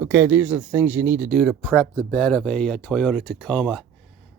Okay, these are the things you need to do to prep the bed of a Toyota Tacoma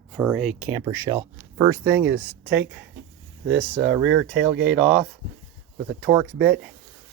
for a camper shell. First thing is take this rear tailgate off with a Torx bit.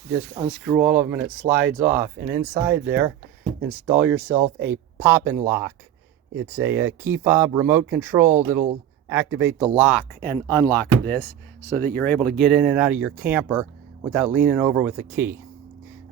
Just unscrew all of them and it slides off. And inside there, install yourself a pop-in lock. It's a key fob remote control that'll activate the lock and unlock this so that you're able to get in and out of your camper without leaning over with a key.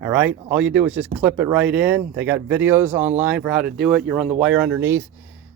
All right, all you do is just clip it right in. They got videos online for how to do it. You run the wire underneath.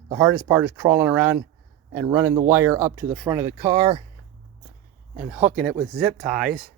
The hardest part is crawling around and running the wire up to the front of the car and hooking it with zip ties,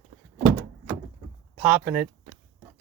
popping it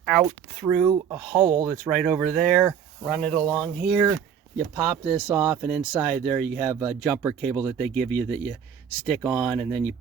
out through a hole that's right over there, run it along here. You pop this off, and inside there you have a jumper cable that they give you that you stick on, and then you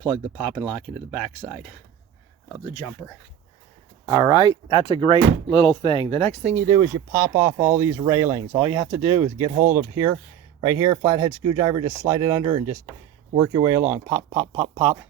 plug the pop and lock into the backside of the jumper. All right, that's a great little thing. The next thing you do is you pop off all these railings. All you have to do is get hold of here, right here, flathead screwdriver, just slide it under and just work your way along. Pop, pop, pop, pop.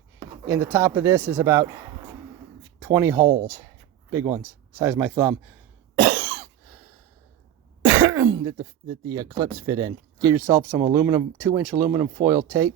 In the top of this is about 20 holes, big ones, size of my thumb, that the clips fit in. Get yourself some aluminum, 2-inch aluminum foil tape,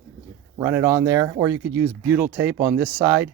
run it on there, or you could use butyl tape on this side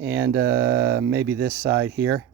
and maybe this side here.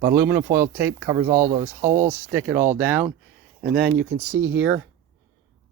But aluminum foil tape covers all those holes. Stick it all down, and then you can see here,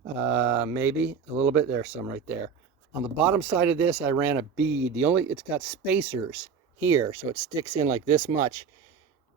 maybe a little bit, there's some right there. On the bottom side of this, I ran a bead. It's got spacers here, so it sticks in like this much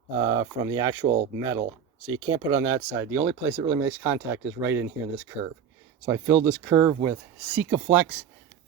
from the actual metal. So you can't put it on that side. The only place it really makes contact is right in here in this curve. So I filled this curve with Sikaflex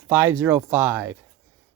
505.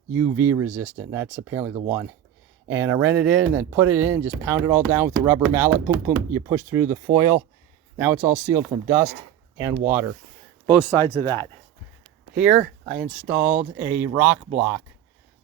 UV resistant. That's apparently the one. And I ran it in and then put it in and just pound it all down with the rubber mallet. Boom, boom. You push through the foil. Now it's all sealed from dust and water. Both sides of that. Here I installed a rock block.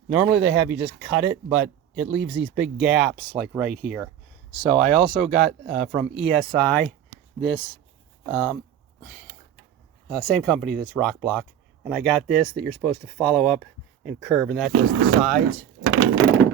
Normally they have you just cut it, but it leaves these big gaps like right here. So I also got from ESI this same company that's rock block. And I got this that you're supposed to follow up and curve, and that does the sides.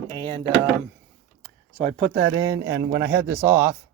And so I put that in, and when I had this off,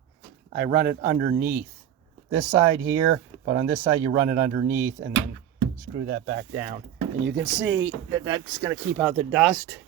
I run it underneath this side here, but on this side you run it underneath and then screw that back down. And you can see that that's going to keep out the dust,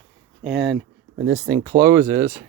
and when this thing closes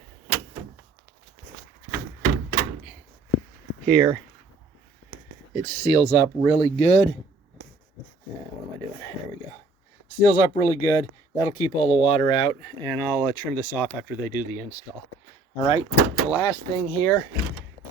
here, it seals up really good. What am I doing? There we go. Seals up really good. That'll keep all the water out, and I'll trim this off after they do the install. All right, the last thing here,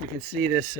you can see this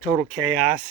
Total Chaos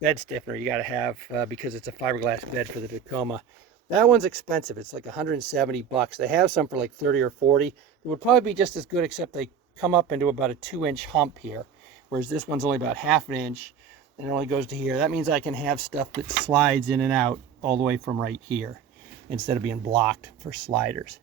bed stiffener you got to have because it's a fiberglass bed for the Tacoma. That one's expensive. It's like 170 bucks. They have some for like 30 or 40. It would probably be just as good, except they come up into about a 2-inch hump here, whereas this one's only about ½ an inch, and it only goes to here. That means I can have stuff that slides in and out all the way from right here instead of being blocked for sliders.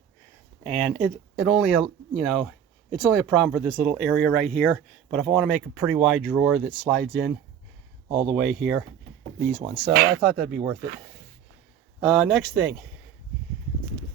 And it only, you know, it's only a problem for this little area right here, but if I want to make a pretty wide drawer that slides in all the way here, these ones. So I thought that'd be worth it. Next thing,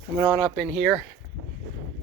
coming on up in here,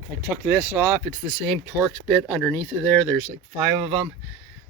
I took this off. It's the same Torx bit underneath of there. There's like 5 of them.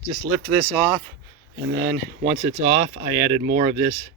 Just lift this off, and then once it's off, I added more of this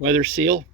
weather seal,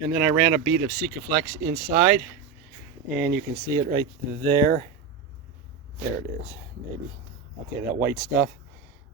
and then I ran a bead of Sikaflex inside, and you can see it right there. There it is, maybe. Okay, that white stuff.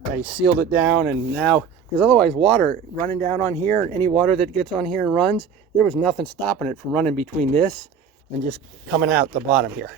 I sealed it down, and now, because otherwise water running down on here, any water that gets on here and runs, there was nothing stopping it from running between this and just coming out the bottom here.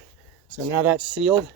So now that's sealed,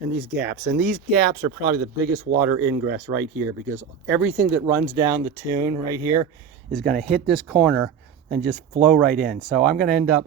and these gaps are probably the biggest water ingress right here, because everything that runs down the tune right here is going to hit this corner and just flow right in. So I'm going to end up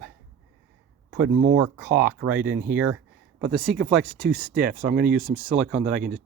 putting more caulk right in here, but the Sikaflex is too stiff, so I'm going to use some silicone that I can just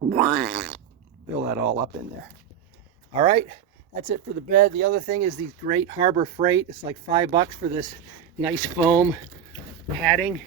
fill that all up in there. All right, that's it for the bed. The other thing is these great Harbor Freight. It's like $5 for this nice foam padding,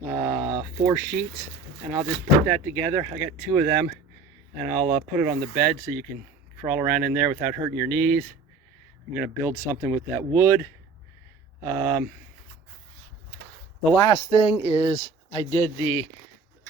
4 sheets, and I'll just put that together. I got 2 of them, and I'll put it on the bed so you can crawl around in there without hurting your knees. I'm going to build something with that wood. The last thing is I did the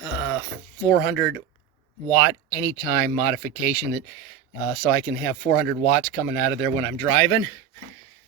400 watt anytime modification that so I can have 400 watts coming out of there when I'm driving.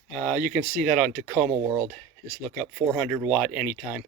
You can see that on Tacoma World. Just look up 400 watt anytime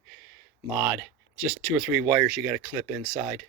mod. Just 2 or 3 wires you got to clip inside.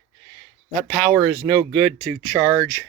That power is no good to charge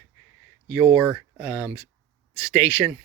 your station,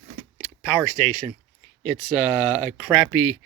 power station. It's a crappy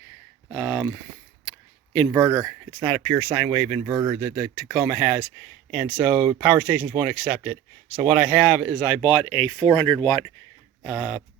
inverter. It's not a pure sine wave inverter that the Tacoma has, and so power stations won't accept it. So what I have is I bought a 400 watt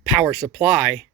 power supply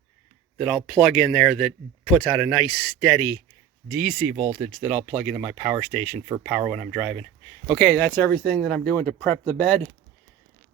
that I'll plug in there that puts out a nice steady DC voltage that I'll plug into my power station for power when I'm driving. Okay, that's everything that I'm doing to prep the bed.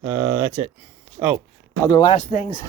That's it. Oh, other last things.